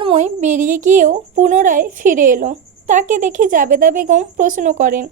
তন্ময় বেরিয়ে গিয়েও পুনরায় ফিরে এলো। তাকে দেখে জাবেদা বেগম প্রশ্ন করেন,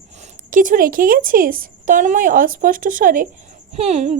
কিছু রেখে গেছিস? তন্ময় অস্পষ্ট স্বরে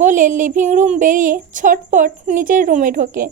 বলে লিভিং রুম বেরিয়ে ছটপট নিজের রুমে ঢোকে।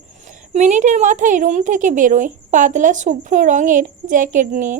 মিনিটের মাথায় রুম থেকে বেরোয় পাতলা শুভ্র রঙের জ্যাকেট নিয়ে।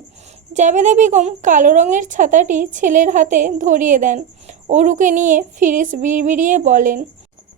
জাবেদা বেগম কালো রঙের ছাতাটি ছেলের হাতে ধরিয়ে দেন। অরুকে নিয়ে ফিরিস বিড়বিড়িয়ে বলেন।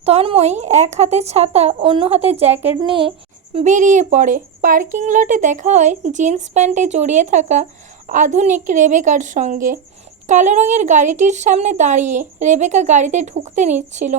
তন্ময় এক হাতে ছাতা অন্য হাতে জ্যাকেট নিয়ে বেরিয়ে পড়ে। পার্কিং লটে দেখা হয় জিন্স প্যান্টে জড়িয়ে থাকা আধুনিক রেবেকার সঙ্গে। কালো রঙের গাড়িটির সামনে দাঁড়িয়ে রেবেকা গাড়িতে ঢুকতে নিচ্ছিল।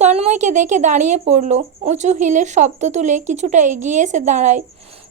তন্ময়কে দেখে দাঁড়িয়ে পড়ল। উঁচু হিলের শব্দ তুলে কিছুটা এগিয়ে এসে দাঁড়ায়।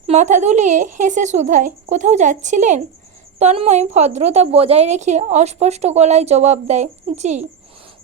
মাথা দুলিয়ে হেসে শুধায়, কোথাও যাচ্ছিলেন? তন্ময় ভদ্রতা বজায় রেখে অস্পষ্ট গলায় জবাব দেয়, জি।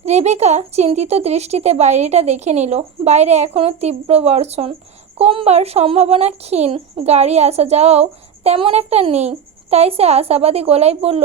রেবেকা চিন্তিত দৃষ্টিতে বাইরেটা দেখে নিল। বাইরে এখনও তীব্র বর্ষণ, কমবার সম্ভাবনা ক্ষীণ। গাড়ি আসা যাওয়াও তেমন একটা নেই। তাই সে আশাবাদী গলায় বলল,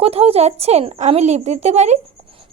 কোথাও যাচ্ছেন? আমি লিফট দিতে পারি?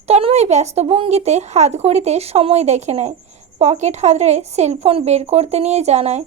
তন্ময় ব্যস্ত ভঙ্গিতে হাত ঘড়িতে সময় দেখে নেয়। পকেট হাতড়ে সেলফোন বের করতে নিয়ে জানায়,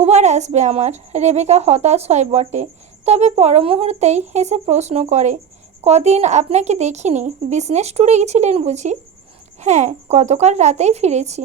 উবার আসবে আমার। রেবেকা হতাশ হয় বটে, তবে পর মুহূর্তেই হেসে প্রশ্ন করে, কদিন আপনাকে দেখিনি, বিজনেস ট্যুরে গেছিলেন বুঝি? হ্যাঁ, গতকাল রাতেই ফিরেছি।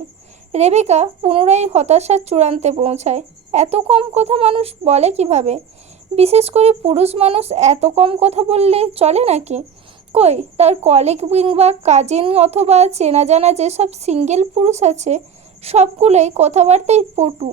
রেবেকা পুনরায় হতাশার চূড়ান্তে পৌঁছায়। এত কম কথা মানুষ বলে কিভাবে? বিশেষ করে পুরুষ মানুষ এত কম কথা বললে চলে নাকি? কই, তার কলিগ কিংবা কাজিন অথবা চেনা জানা যেসব সিঙ্গেল পুরুষ আছে সবগুলোই কথাবার্তাই পটু।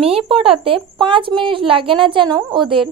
মেয়ে পটাতে 5 মিনিট লাগে না যেন ওদের।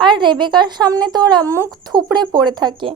আর রেবেকার সামনে তো ওরা মুখ থুবড়ে পড়ে থাকে।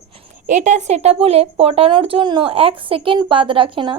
এটা সেটা বলে পটানোর জন্য 1 সেকেন্ড বাদ রাখে না।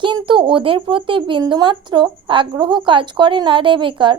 কিন্তু ওদের প্রতি বিন্দুমাত্র আগ্রহ কাজ করে না রেবেকার।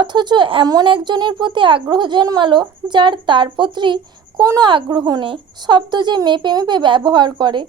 অথচ এমন একজনের প্রতি আগ্রহ জন্মালো যার তার প্রতি কোনো আগ্রহ নেই। শব্দ যে মেপে মেপে ব্যবহার করে।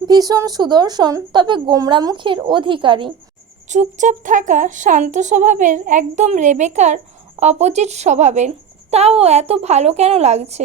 ভীষণ সুদর্শন, তবে গোমরা মুখের অধিকারী। চুপচাপ থাকা, শান্ত স্বভাবের, একদম রেবেকার অপোজিট স্বভাবের। তাও এত ভালো কেন লাগছে?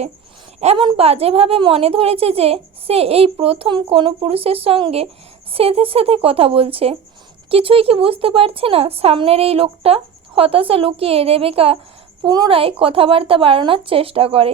এমন বাজেভাবে মনে ধরেছে যে সে এই প্রথম কোনো পুরুষের সঙ্গে সেধে সেধে কথা বলছে। কিছুই কি বুঝতে পারছে না সামনের এই লোকটা? হতাশা লুকিয়ে রেবেকা পুনরায় কথাবার্তা বাড়ানোর চেষ্টা করে।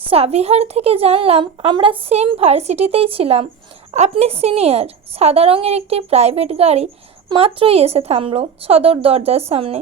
সাবিহার থেকে জানলাম আমরা সেম ভার্সিটিতেই ছিলাম। আপনি সিনিয়র। সাদা রঙের একটি প্রাইভেট গাড়ি মাত্রই এসে থামল সদর দরজার সামনে।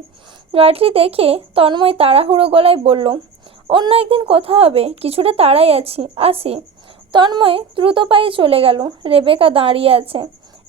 গাড়িটি দেখে তন্ময় তাড়াহুড়ো গলায় বলল, অন্য একদিন কথা হবে, কিছুটা তাড়াই আছি, আসি। তন্ময় দ্রুত পায়ে চলে গেল। রেবেকা দাঁড়িয়ে আছে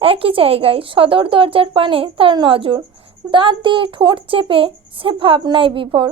একই জায়গায়। সদর দরজার পানে তার নজর। দাঁত দিয়ে ঠোঁট চেপে সে ভাবনায় বিভোর।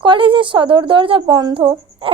কলেজের সদর দরজা বন্ধ,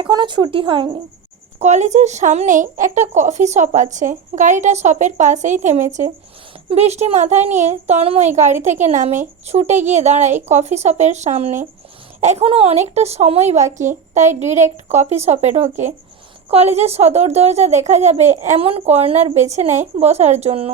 এখনো ছুটি হয়নি। কলেজের সামনেই একটা কফি শপ আছে। গাড়িটা শপের পাশেই থেমেছে। বৃষ্টি মাথায় নিয়ে তন্ময় গাড়ি থেকে নামে, ছুটে গিয়ে দাঁড়ায় কফি শপের সামনে। এখনও অনেকটা সময় বাকি, তাই ডিরেক্ট কফি শপে ঢোকে। কলেজের সদর দরজা দেখা যাবে এমন কর্নার বেছে নেয় বসার জন্য।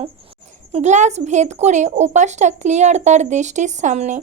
গ্লাস ভেদ করে ওপাশটা ক্লিয়ার তার দৃষ্টির সামনে।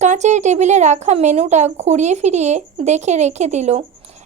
কাঁচের টেবিলে রাখা মেনুটা ঘুরিয়ে ফিরিয়ে দেখে রেখে দিল।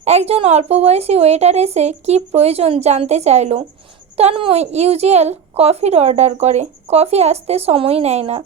একজন অল্পবয়সী ওয়েটার এসে কী প্রয়োজন জানতে চাইল। তন্ময় ইউজুয়াল কফির অর্ডার করে। কফি আসতে সময় নেয় না,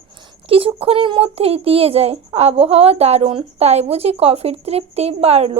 কিছুক্ষণের মধ্যেই দিয়ে যায়। আবহাওয়া দারুণ, তাই বুঝি কফির তৃপ্তি বাড়ল।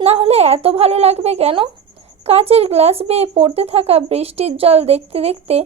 না হলে এত ভালো লাগবে কেন? কাঁচের গ্লাস বেয়ে পড়তে থাকা বৃষ্টির জল দেখতে দেখতে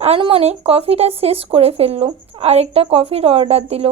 আনমনে কফিটা শেষ করে ফেলল। আরেকটা কফির অর্ডার দিল।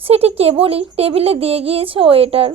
সেটি কেবলই টেবিলে দিয়ে গিয়েছে ওয়েটার।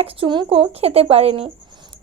এক চুমুকও খেতে পারেনি।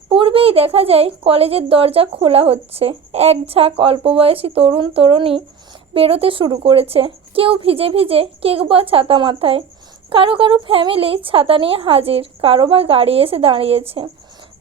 পূর্বেই দেখা যায় কলেজের দরজা খোলা হচ্ছে। এক ঝাঁক অল্পবয়সী তরুণ তরুণী বেরোতে শুরু করেছে। কেউ ভিজে ভিজে, কেউ বা ছাতা মাথায়। কারো কারো ফ্যামিলি ছাতা নিয়ে হাজির, কারো বা গাড়ি এসে দাঁড়িয়েছে।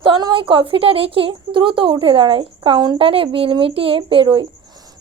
তন্ময় কফিটা রেখে দ্রুত উঠে দাঁড়ায়। কাউন্টারে বিল মিটিয়ে বেরোয়।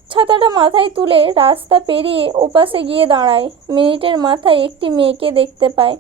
ছাতাটা মাথায় তুলে রাস্তা পেরিয়ে ওপাশে গিয়ে দাঁড়ায়। মিনিটের মাথায় একটি মেয়েকে দেখতে পায়,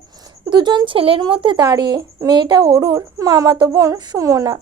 দুজন ছেলের মধ্যে দাঁড়িয়ে। মেয়েটা অরুর মামাতো বোন সুমনা।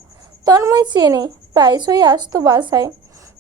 তন্ময় চেনে, প্রায়শই আসতো বাসায়।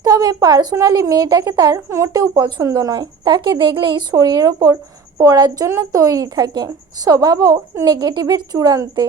তবে পার্সোনালি মেয়েটাকে তার মোটেও পছন্দ নয়। তাকে দেখলেই শরীরের ওপর পড়ার জন্য তৈরি থাকে। স্বভাবও নেগেটিভের চূড়ান্তে।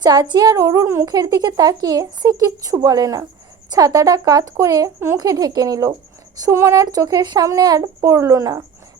চাচি আর অরুর মুখের দিকে তাকিয়ে সে কিচ্ছু বলে না। ছাতাটা কাত করে মুখে ঢেকে নিল। সুমনার চোখের সামনে আর পড়ল না।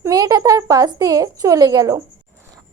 মেয়েটা তার পাশ দিয়ে চলে গেল।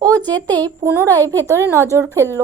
ও যেতেই পুনরায় ভেতরে নজর ফেলল।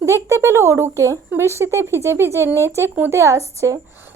দেখতে পেল অরুকে বৃষ্টিতে ভিজে ভিজে নেচে কুঁদে আসছে।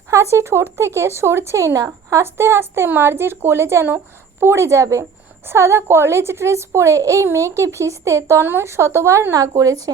হাসি ঠোঁট থেকে সরছেই না। হাসতে হাসতে মার্জির কোলে যেন পড়ে যাবে। সাদা কলেজ ড্রেস পরে এই মেয়েকে ভিজতে তন্ময় শতবার না করেছে।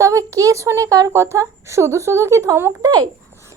তবে কে শোনে কার কথা? শুধু শুধু কি ধমক দেয়?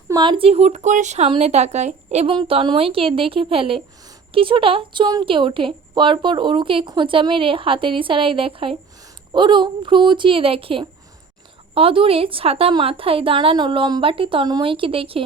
মার্জি হুট করে সামনে তাকায় এবং তন্ময়কে দেখে ফেলে। কিছুটা চমকে ওঠে। পরপর অরুকে খোঁচা মেরে হাতের ইশারায় দেখায়। অরু ভ্রু উঁচিয়ে দেখে। অদূরে ছাতা মাথায় দাঁড়ানো লম্বাটে তন্ময়কে দেখে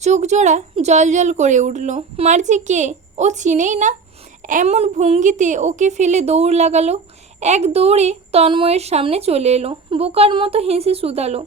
চোখ জোড়া জল করে উঠল। মার্জি কে? ও চিনেই না। এমন ভঙ্গিতে ওকে ফেলে দৌড় লাগালো। এক দৌড়ে তন্ময়ের সামনে চলে এলো। বোকার মতো হেসে শুধালো,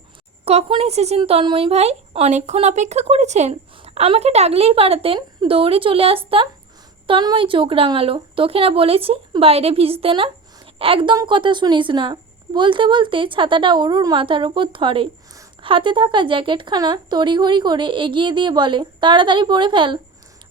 কখন এসেছেন তন্ময় ভাই? অনেকক্ষণ অপেক্ষা করেছেন? আমাকে ডাকলেই পারতেন, দৌড়ে চলে আসতাম। তন্ময় চোখ রাঙালো। তোকে না বলেছি বাইরে ভিজতে না? একদম কথা শুনিস না। বলতে বলতে ছাতাটা অরুর মাথার ওপর ধরে। হাতে থাকা জ্যাকেটখানা তড়িঘড়ি করে এগিয়ে দিয়ে বলে, তাড়াতাড়ি পরে ফেল।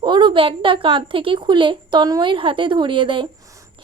অরু ব্যাগটা কাঁধ থেকে খুলে তন্ময়ের হাতে ধরিয়ে দেয়।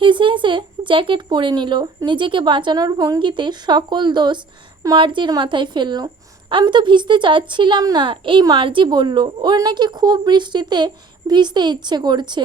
হেসে হেসে জ্যাকেট পরে নিল। নিজেকে বাঁচানোর ভঙ্গিতে সকল দোষ মার্জির মাথায় ফেলল। আমি তো ভিজতে চাচ্ছিলাম না, এই মার্জি বলল ওর নাকি খুব বৃষ্টিতে ভিজতে ইচ্ছে করছে,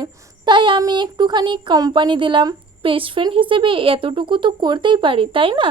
তাই আমি একটুখানি কোম্পানি দিলাম। বেস্ট ফ্রেন্ড হিসেবে এতটুকু তো করতেই পারি, তাই না?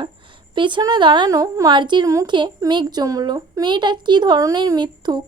পেছনে দাঁড়ানো মার্জির মুখে মেঘ জমল। মেয়েটা কি ধরনের মিথ্যুক!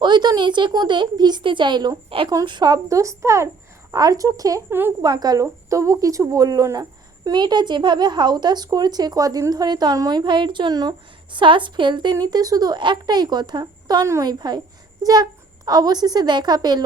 ওই তো নেচে কুঁদে ভিজতে চাইলো, এখন সব দোষ তার? আর চোখে মুখ বাঁকালো, তবু কিছু বলল না। মেয়েটা যেভাবে হাউতাস করছে কদিন ধরে তন্ময় ভাইয়ের জন্য, শ্বাস ফেলতে নিতে শুধু একটাই কথা, তন্ময় ভাই। যাক, অবশেষে দেখা পেল।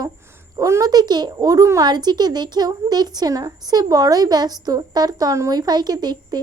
অন্যদিকে অরু মার্জিকে দেখেও দেখছে না। সে বড়ই ব্যস্ত তার তন্ময় ভাইকে দেখতে।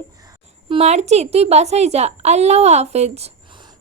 মার্জি তুই বাসায় যা, আল্লাহ হাফেজ।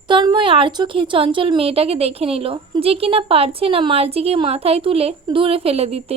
তন্ময় আর চোখে চঞ্চল মেয়েটাকে দেখে নিল, যে কিনা পারছে না মার্জিকে মাথায় তুলে দূরে ফেলে দিতে।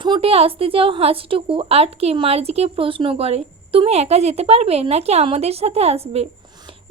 ঠোঁটে আসতে যাওয়া হাসিটুকু আটকে মার্জিকে প্রশ্ন করে, তুমি একা যেতে পারবে নাকি আমাদের সাথে আসবে?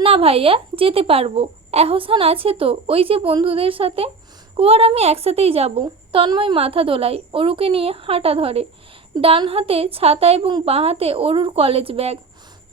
না ভাইয়া, যেতে পারবো। এহসান আছে তো, ওই যে বন্ধুদের সাথে। ও আর আমি একসাথেই যাব। তন্ময় মাথা দোলায়, অরুকে নিয়ে হাঁটা ধরে। ডান হাতে ছাতা এবং বাঁ হাতে অরুর কলেজ ব্যাগ।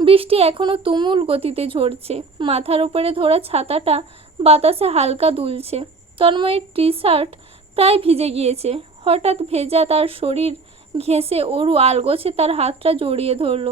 বৃষ্টি এখনও তুমুল গতিতে ঝরছে। মাথার উপরে ধরা ছাতাটা বাতাসে হালকা দুলছে। তন্ময়ের টি শার্ট প্রায় ভিজে গিয়েছে। হঠাৎ ভেজা তার শরীর ঘেঁষে অরু আলগোছে তার হাতটা জড়িয়ে ধরল।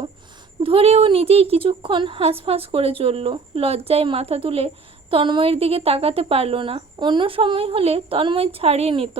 ধরে ও নিজেই কিছুক্ষণ হাঁসফাঁস করে চলল। লজ্জায় মাথা তুলে তন্ময়ের দিকে তাকাতে পারল না। অন্য সময় হলে তন্ময় ছাড়িয়ে নিত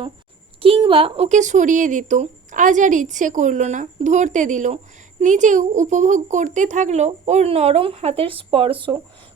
কিংবা ওকে সরিয়ে দিত। আজ আর ইচ্ছে করল না, ধরতে দিল। নিজেও উপভোগ করতে থাকলো ওর নরম হাতের স্পর্শ।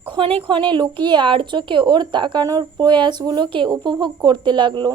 ক্ষণে ক্ষণে লুকিয়ে আর চোখে ওর তাকানোর প্রয়াসগুলোকে উপভোগ করতে লাগলো।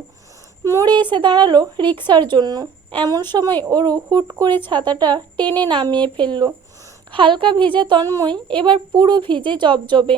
মোড়ে এসে দাঁড়ালো রিক্সার জন্য। এমন সময় অরু হুট করে ছাতাটা টেনে নামিয়ে ফেলল। হালকা ভেজা তন্ময় এবার পুরো ভিজে জবজবে।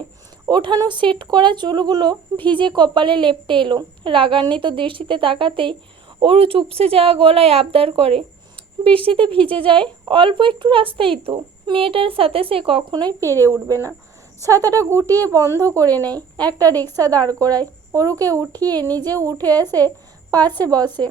ওঠানো সেট করা চুলগুলো ভিজে কপালে লেপ্টে এলো। রাগান্বিত দৃষ্টিতে তাকাতেই অরু চুপসে যাওয়া গলায় আবদার করে, বৃষ্টিতে ভিজে যায়, অল্প একটু রাস্তাই তো। মেয়েটার সাথে সে কখনোই পেরে উঠবে না। ছাতাটা গুটিয়ে বন্ধ করে নেয়। একটা রিক্সা দাঁড় করায়। অরুকে উঠিয়ে নিজেও উঠে এসে পাশে বসে।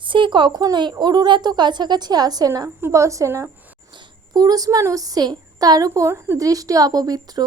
সে কখনোই অরুর এত কাছাকাছি আসে না, বসে না। পুরুষ মানুষ সে, তার উপর দৃষ্টি অপবিত্র।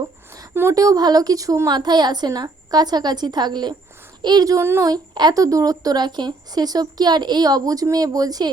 মোটেও ভালো কিছু মাথায় আসে না কাছাকাছি থাকলে। এর জন্যই এত দূরত্ব রাখে। সেসব কি আর এই অবুঝ মেয়ে বোঝে?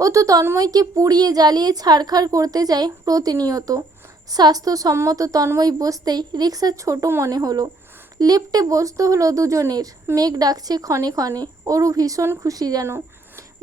ও তো তন্ময়কে পুড়িয়ে জ্বালিয়ে ছাড়খাড় করতে চায় প্রতিনিয়ত। স্বাস্থ্যসম্মত তন্ময় বসতেই রিক্সার ছোট মনে হলো। লিফটে বসতে হলো দুজনের। মেঘ ডাকছে ক্ষণে ক্ষণে। অরু ভীষণ খুশি যেন।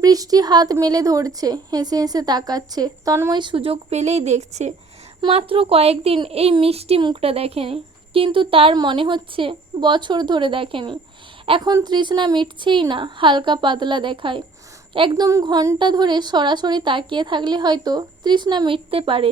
বৃষ্টি হাত মেলে ধরছে, হেসে হেসে তাকাচ্ছে। তন্ময় সুযোগ পেলেই দেখছে। মাত্র কয়েকদিন এই মিষ্টি মুখটা দেখেনি, কিন্তু তার মনে হচ্ছে বছর ধরে দেখেনি। এখন তৃষ্ণা মিটছেই না, হালকা পাতলা দেখায়। একদম ঘন্টা ধরে সরাসরি তাকিয়ে থাকলে হয়তো তৃষ্ণা মিটতে পারে,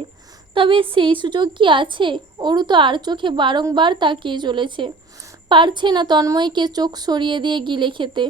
তবে সেই সুযোগ কি আছে? অরু তো আর চোখে বারংবার তাকিয়ে চলেছে। পারছে না তন্ময়কে চোখ সরিয়ে দিয়ে গিলে খেতে।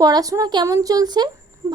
পড়াশোনা কেমন চলছে?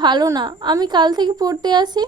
ভালো না, আমি কাল থেকে পড়তে আসি।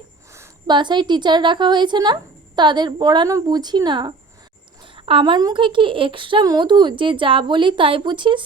বাসায় টিচার রাখা হয়েছে না? তাদের পড়ানো বুঝি না। আমার মুখে কি এক্সট্রা মধু যে যা বলি তাই বুঝিস?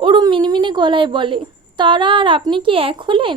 অরু মিনমিনে গলায় বলে, তারা আর আপনি কি এক হলেন?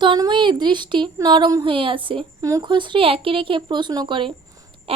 তন্ময়ের দৃষ্টি নরম হয়ে আসে। মুখশ্রী একই রেখে প্রশ্ন করে,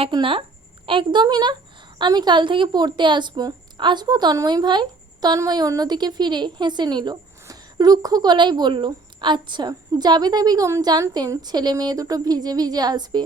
এক না, একদমই না। আমি কাল থেকে পড়তে আসবো। আসবো তন্ময় ভাই। তন্ময় অন্যদিকে ফিরে হেসে নিল। রুক্ষ গলায় বলল, আচ্ছা। জাবেদা বেগম জানতেন ছেলে মেয়ে দুটো ভিজে ভিজে আসবে।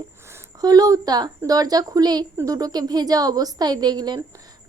হলোও তা। দরজা খুলেই দুটোকে ভেজা অবস্থায় দেখলেন।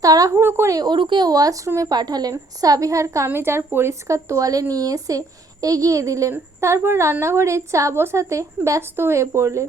তাড়াহুড়ো করে অরুকে ওয়াশরুমে পাঠালেন। সাবিহার কামিজ আর পরিষ্কার তোয়ালে নিয়ে এসে এগিয়ে দিলেন। তারপর রান্নাঘরে চা বসাতে ব্যস্ত হয়ে পড়লেন।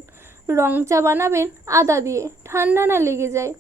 রং চা বানাবেন আদা দিয়ে, ঠান্ডা না লেগে যায়।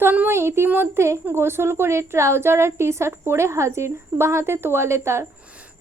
তন্ময় ইতিমধ্যে গোসল করে ট্রাউজার আর টি শার্ট পরে হাজির, বাঁহাতে তোয়ালে তার।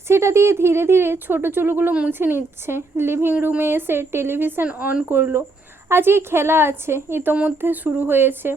সেটা দিয়ে ধীরে ধীরে ছোট চুলগুলো মুছে নিচ্ছে। লিভিং রুমে এসে টেলিভিশন অন করলো। আজকে খেলা আছে, ইতোমধ্যে শুরু হয়েছে।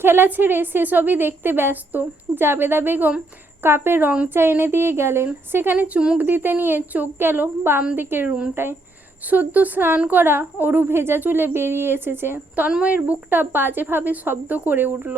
খেলা ছেড়ে সেসবই দেখতে ব্যস্ত। জাবেদা বেগম কাপে রং চা এনে দিয়ে গেলেন। সেখানে চুমুক দিতে নিয়ে চোখ গেল বাম দিকের রুমটায়। সদ্য স্নান করা অরু ভেজা চুলে বেরিয়ে এসেছে। তন্ময়ের বুকটা বাজেভাবে শব্দ করে উঠল।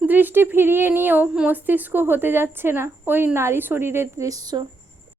দৃষ্টি ফিরিয়ে নিয়েও মস্তিষ্ক হতে যাচ্ছে না ওই নারী শরীরের দৃশ্য।